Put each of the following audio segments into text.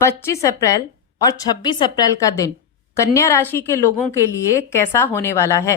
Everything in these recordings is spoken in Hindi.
25 अप्रैल और 26 अप्रैल का दिन कन्या राशि के लोगों के लिए कैसा होने वाला है।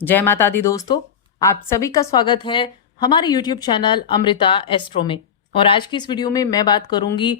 जय माता दी दोस्तों, आप सभी का स्वागत है हमारे YouTube चैनल अमृता एस्ट्रो में। और आज की इस वीडियो में मैं बात करूंगी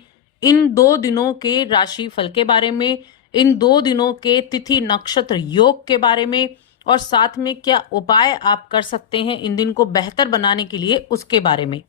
इन 2 दिनों के राशि फल के बारे में, इन 2 दिनों के तिथि नक्षत्र योग के बारे में, और साथ में क्या उपाय आप कर सकते हैं इन दिन को बेहतर बनाने के लिए उसके बारे में।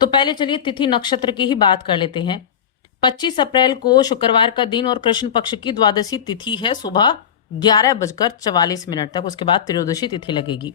तो पहले चलिए तिथि नक्षत्र की ही बात कर लेते हैं। 25 अप्रैल को शुक्रवार का दिन और कृष्ण पक्ष की द्वादशी तिथि है सुबह 11:44 तक। उसके बाद त्रयोदशी तिथि लगेगी।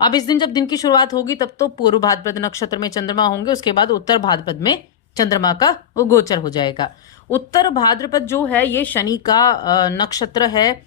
अब इस दिन जब दिन की शुरुआत होगी तब तो पूर्व भाद्रपद नक्षत्र में चंद्रमा होंगे, उसके बाद उत्तर भाद्रपद में चंद्रमा का गोचर हो जाएगा। उत्तर भाद्रपद जो है ये शनि का नक्षत्र है,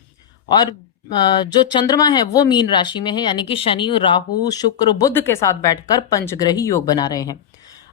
और जो चंद्रमा है वो मीन राशि में है, यानी कि शनि राहु शुक्र बुध के साथ बैठकर पंचग्रही योग बना रहे हैं।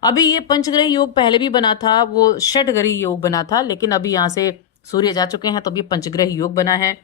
अभी ये पंचग्रही योग पहले भी बना था, वो षटग्रही योग बना था, लेकिन अभी यहाँ से सूर्य जा चुके हैं तो अभी पंचग्रही योग बना है,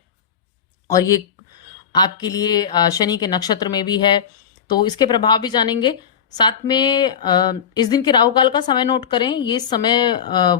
और ये आपके लिए शनि के नक्षत्र में भी है, तो इसके प्रभाव भी जानेंगे। साथ में इस दिन के राहु काल का समय नोट करें। ये समय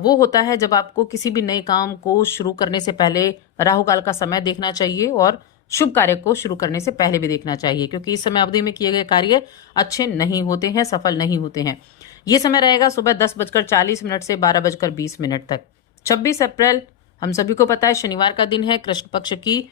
वो होता है जब आपको किसी भी नए काम को शुरू करने से पहले राहु काल का समय देखना चाहिए, और शुभ कार्य को शुरू करने से पहले भी देखना चाहिए, क्योंकि इस समय अवधि में किए गए कार्य अच्छे नहीं होते हैं, सफल नहीं होते हैं। ये समय रहेगा सुबह 10:40 से 12:20 तक। 26 अप्रैल हम सभी को पता है शनिवार का दिन है। कृष्ण पक्ष की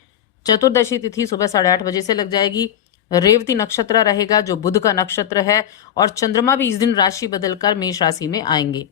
चतुर्दशी तिथि सुबह 8:30 बजे से लग जाएगी। रेवती नक्षत्र रहेगा जो बुध का नक्षत्र है, और चंद्रमा भी इस दिन राशि बदलकर मेष राशि में आएंगे।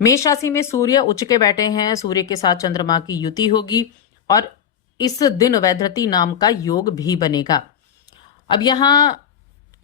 मेष राशि में सूर्य उच्च के बैठे हैं, सूर्य के साथ चंद्रमा की युति होगी, और इस दिन वैधृति नाम का योग भी बनेगा। अब यहाँ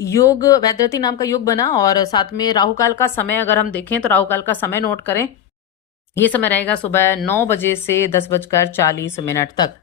योग वैधृति नाम का योग बना, और साथ में राहु काल का समय अगर हम देखें तो राहु काल का समय नोट करें। ये समय रहेगा सुबह 9 बजे से 10:40 तक।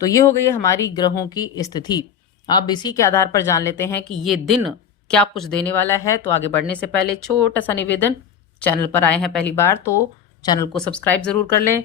तो ये हो गई हमारी ग्रहों की स्थिति। अब इसी के आधार पर जान लेते हैं कि ये दिन क्या कुछ देने वाला है। तो आगे बढ़ने से पहले छोटा सा निवेदन, चैनल पर आए हैं पहली बार तो चैनल को सब्सक्राइब जरूर कर लें।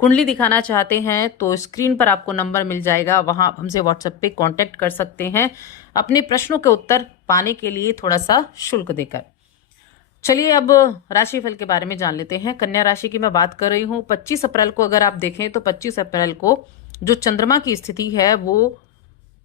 कुंडली दिखाना चाहते हैं तो स्क्रीन पर आपको नंबर मिल जाएगा, वहां हमसे व्हाट्सएप पे कांटेक्ट कर सकते हैं अपने प्रश्नों के उत्तर पाने के लिए थोड़ा सा शुल्क देकर। चलिए अब राशिफल के बारे में जान लेते हैं। कन्या राशि की मैं बात कर रही हूँ। 25 अप्रैल को अगर आप देखें तो 25 अप्रैल को जो चंद्रमा की स्थिति है वो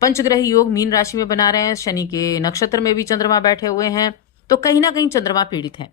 पंचग्रही योग मीन राशि में बना रहे हैं। शनि के नक्षत्र में भी चंद्रमा बैठे हुए हैं, तो कहीं ना कहीं चंद्रमा पीड़ित है।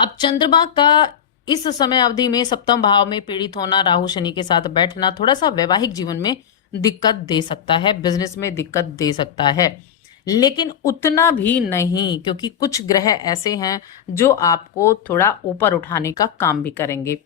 अब चंद्रमा का इस समय अवधि में सप्तम भाव में पीड़ित होना, राहु शनि के साथ बैठना थोड़ा सा वैवाहिक जीवन में दिक्कत दे सकता है, बिजनेस में दिक्कत दे सकता है, लेकिन उतना भी नहीं, क्योंकि कुछ ग्रह ऐसे हैं जो आपको थोड़ा ऊपर उठाने का काम भी करेंगे।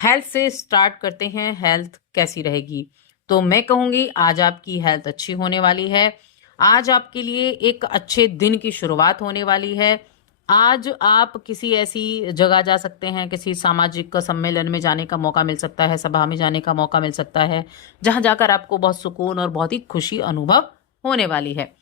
हेल्थ से स्टार्ट करते हैं। हेल्थ कैसी रहेगी तो मैं कहूंगी आज आपकी हेल्थ अच्छी होने वाली है। आज आपके लिए एक अच्छे दिन की शुरुआत होने वाली है। आज आप किसी ऐसी जगह जा सकते हैं, किसी सामाजिक सम्मेलन में जाने का मौका मिल सकता है, सभा में जाने का मौका मिल सकता है, जहां जाकर आपको बहुत सुकून और बहुत ही खुशी अनुभव होने वाली है।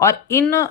और इन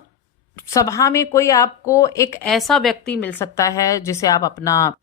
सभा में कोई आपको एक ऐसा व्यक्ति मिल सकता है जिसे आप अपना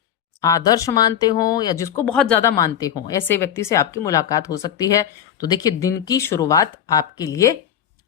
आदर्श मानते हो या जिसको बहुत ज्यादा मानते हो, ऐसे व्यक्ति से आपकी मुलाकात हो सकती है। तो देखिए दिन की शुरुआत आपके लिए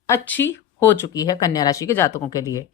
अच्छी हो चुकी है कन्या राशि के जातकों के लिए।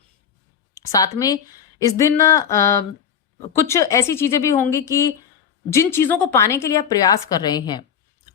साथ में इस दिन कुछ ऐसी चीजें भी होंगी कि जिन चीजों को पाने के लिए आप प्रयास कर रहे हैं,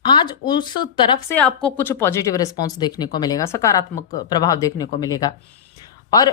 आज उस तरफ से आपको कुछ पॉजिटिव रिस्पॉन्स देखने को मिलेगा, सकारात्मक प्रभाव देखने को मिलेगा। और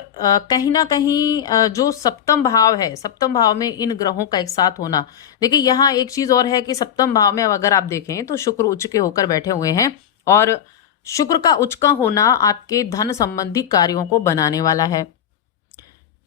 कहीं ना कहीं जो सप्तम भाव है, सप्तम भाव में इन ग्रहों का एक साथ होना, देखिए यहाँ एक चीज और है कि सप्तम भाव में अगर आप देखें तो शुक्र उच्च के होकर बैठे हुए हैं, और शुक्र का उच्च का होना आपके धन संबंधी कार्यों को बनाने वाला है।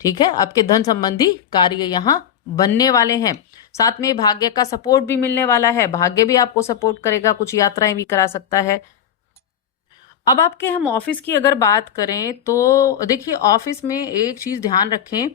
ठीक है, आपके धन संबंधी कार्य यहाँ बनने वाले हैं। साथ में भाग्य का सपोर्ट भी मिलने वाला है, भाग्य भी आपको सपोर्ट करेगा, कुछ यात्राएं भी करा सकता है। अब आपके हम ऑफिस की अगर बात करें तो देखिए ऑफिस में एक चीज ध्यान रखें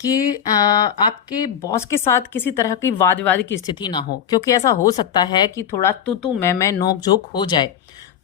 कि आपके बॉस के साथ किसी तरह की वाद विवाद की स्थिति ना हो, क्योंकि ऐसा हो सकता है कि थोड़ा तू मैं नोक झोंक हो जाए।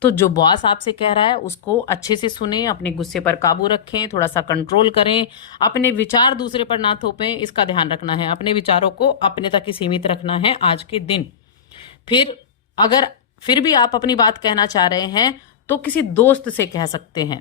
तो जो बॉस आपसे कह रहा है उसको अच्छे से सुने, अपने गुस्से पर काबू रखें, थोड़ा सा कंट्रोल करें, अपने विचार दूसरे पर ना थोपें, इसका ध्यान रखना है। अपने विचारों को अपने तक ही सीमित रखना है आज के दिन। फिर भी आप अपनी बात कहना चाह रहे हैं तो किसी दोस्त से कह सकते हैं,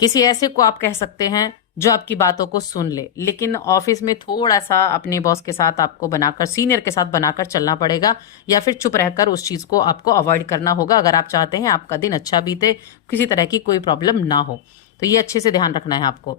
किसी ऐसे को आप कह सकते हैं जो आपकी बातों को सुन ले। लेकिन ऑफिस में थोड़ा सा अपने बॉस के साथ आपको बनाकर, सीनियर के साथ बनाकर चलना पड़ेगा, या फिर चुप रहकर उस चीज़ को आपको अवॉइड करना होगा अगर आप चाहते हैं आपका दिन अच्छा बीते, किसी तरह की कोई प्रॉब्लम ना हो। तो ये अच्छे से ध्यान रखना है आपको।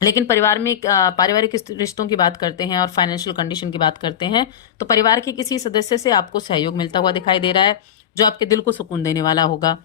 लेकिन परिवार में पारिवारिक रिश्तों की बात करते हैं और फाइनेंशियल कंडीशन की बात करते हैं, तो परिवार के किसी सदस्य से आपको सहयोग मिलता हुआ दिखाई दे रहा है, जो आपके दिल को सुकून देने वाला होगा।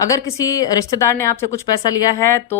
अगर किसी रिश्तेदार ने आपसे कुछ पैसा लिया है तो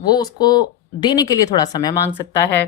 वो उसको देने के लिए थोड़ा समय मांग सकता है।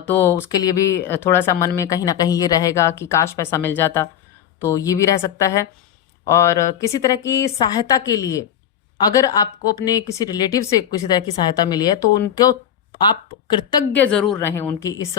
तो उसके लिए भी थोड़ा सा मन में कहीं ना कहीं ये रहेगा कि काश पैसा मिल जाता, तो ये भी रह सकता है। और किसी तरह की सहायता के लिए अगर आपको अपने किसी रिलेटिव से किसी तरह की सहायता मिली है तो उनको आप कृतज्ञ जरूर रहें उनकी इस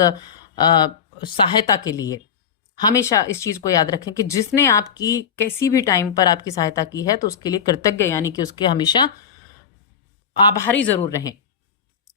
सहायता के लिए। हमेशा इस चीज को याद रखें कि जिसने आपकी किसी भी टाइम पर आपकी सहायता की है तो उसके लिए कृतज्ञ, यानी कि उसके हमेशा आभारी जरूर रहें।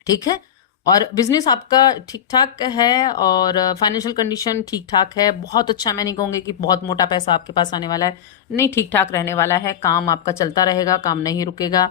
ठीक है। और बिजनेस आपका ठीक ठाक है और फाइनेंशियल कंडीशन ठीक ठाक है। बहुत अच्छा मैं नहीं कहूँगी कि बहुत मोटा पैसा आपके पास आने वाला है, नहीं, ठीक ठाक रहने वाला है। काम आपका चलता रहेगा, काम नहीं रुकेगा।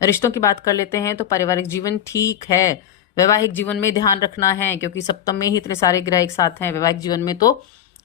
रिश्तों की बात कर लेते हैं तो पारिवारिक जीवन ठीक है। वैवाहिक जीवन में ध्यान रखना है, क्योंकि सप्तम में ही इतने सारे ग्रह एक साथ हैं। वैवाहिक जीवन में तो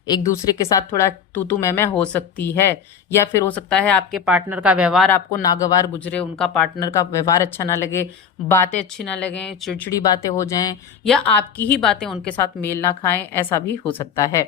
एक दूसरे के साथ थोड़ा तू तू मैं हो सकती है, या फिर हो सकता है आपके पार्टनर का व्यवहार आपको नागवार गुजरे, उनका पार्टनर का व्यवहार अच्छा ना लगे, बातें अच्छी ना लगें, चिड़चिड़ी बातें हो जाएं, या आपकी ही बातें उनके साथ मेल ना खाएं, ऐसा भी हो सकता है।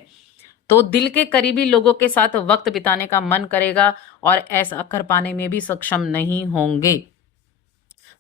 तो दिल के करीबी लोगों के साथ वक्त बिताने का मन करेगा और ऐसा कर पाने में भी सक्षम नहीं होंगे।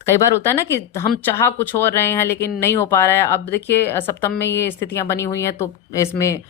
कई बार होता है ना कि हम चाह कुछ और रहे हैं लेकिन नहीं हो पा रहा है। अब देखिए सप्तम में ये स्थितियां बनी हुई हैं तो इसमें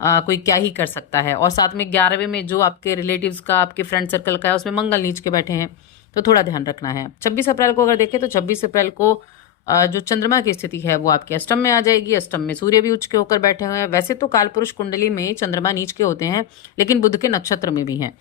कोई क्या ही कर सकता है। और साथ में 11वें में जो आपके रिलेटिव्स का, आपके फ्रेंड सर्कल का है, उसमें मंगल नीच के बैठे हैं, तो थोड़ा ध्यान रखना है। 26 अप्रैल को अगर देखें तो 26 अप्रैल को जो चंद्रमा की स्थिति है वो आपके अष्टम में आ जाएगी। अष्टम में सूर्य भी उच्च के होकर बैठे हुए हैं। वैसे तो कालपुरुष कुंडली में चंद्रमा नीच के होते हैं, लेकिन बुध के नक्षत्र में भी हैं।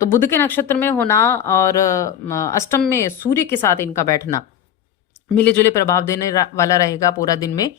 तो बुध के नक्षत्र में होना और अष्टम में सूर्य के साथ इनका बैठना मिले जुले प्रभाव देने वाला रहेगा पूरा दिन में।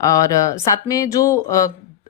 और साथ में जो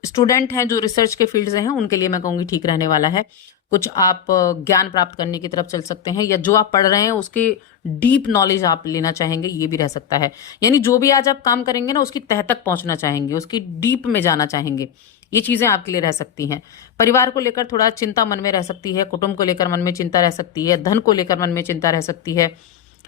स्टूडेंट हैं, जो रिसर्च के फील्ड से हैं, उनके लिए मैं कहूँगी ठीक रहने वाला है। कुछ आप ज्ञान प्राप्त करने की तरफ चल सकते हैं, या जो आप पढ़ रहे हैं उसकी डीप नॉलेज आप लेना चाहेंगे, ये भी रह सकता है। यानी जो भी आज आप काम करेंगे ना, उसकी तह तक पहुंचना चाहेंगे, उसकी डीप में जाना चाहेंगे। ये चीजें आपके लिए रह सकती हैं। परिवार को लेकर थोड़ा चिंता मन में रह सकती है, कुटुंब को लेकर मन में चिंता रह सकती है, धन को लेकर मन में चिंता रह सकती है।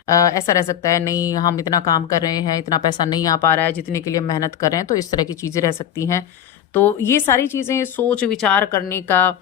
ऐसा रह सकता है, नहीं हम इतना काम कर रहे हैं, इतना पैसा नहीं आ पा रहा है जितने के लिए मेहनत कर रहे हैं, तो इस तरह की चीजें रह सकती हैं। तो ये सारी चीजें सोच विचार करने का,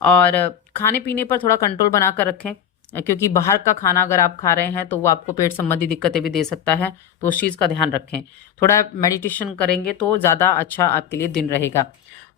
और खाने पीने पर थोड़ा कंट्रोल बना कर रखें, क्योंकि बाहर का खाना अगर आप खा रहे हैं तो वो आपको पेट संबंधी दिक्कतें भी दे सकता है, तो उस चीज़ का ध्यान रखें। थोड़ा मेडिटेशन करेंगे तो ज़्यादा अच्छा आपके लिए दिन रहेगा।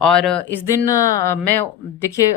और इस दिन मैं देखिए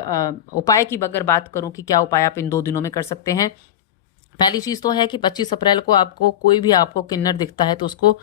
उपाय की अगर बात करूं कि क्या उपाय आप इन 2 दिनों में कर सकते हैं। पहली चीज़ तो है कि 25 अप्रैल को आपको कोई भी आपको किन्नर दिखता है तो उसको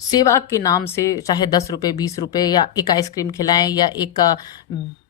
सेवा के नाम से चाहे 10 रुपये, 20 रुपये, या एक आइसक्रीम खिलाएं, या एक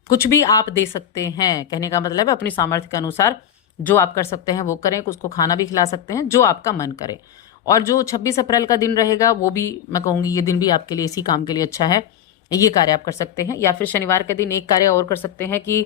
कुछ भी आप दे सकते हैं। कहने का मतलब है अपनी सामर्थ्य के अनुसार जो आप कर सकते हैं वो करें। उसको खाना भी खिला सकते हैं, जो आपका मन करे। और जो 26 अप्रैल का दिन रहेगा वो भी मैं कहूँगी ये दिन भी आपके लिए इसी काम के लिए अच्छा है। ये कार्य आप कर सकते हैं। या फिर शनिवार के दिन एक कार्य और कर सकते हैं कि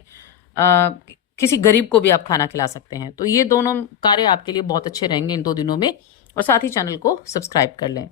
किसी गरीब को भी आप खाना खिला सकते हैं। तो ये दोनों कार्य आपके लिए बहुत अच्छे रहेंगे इन 2 दिनों में। और साथ ही चैनल को सब्सक्राइब कर लें।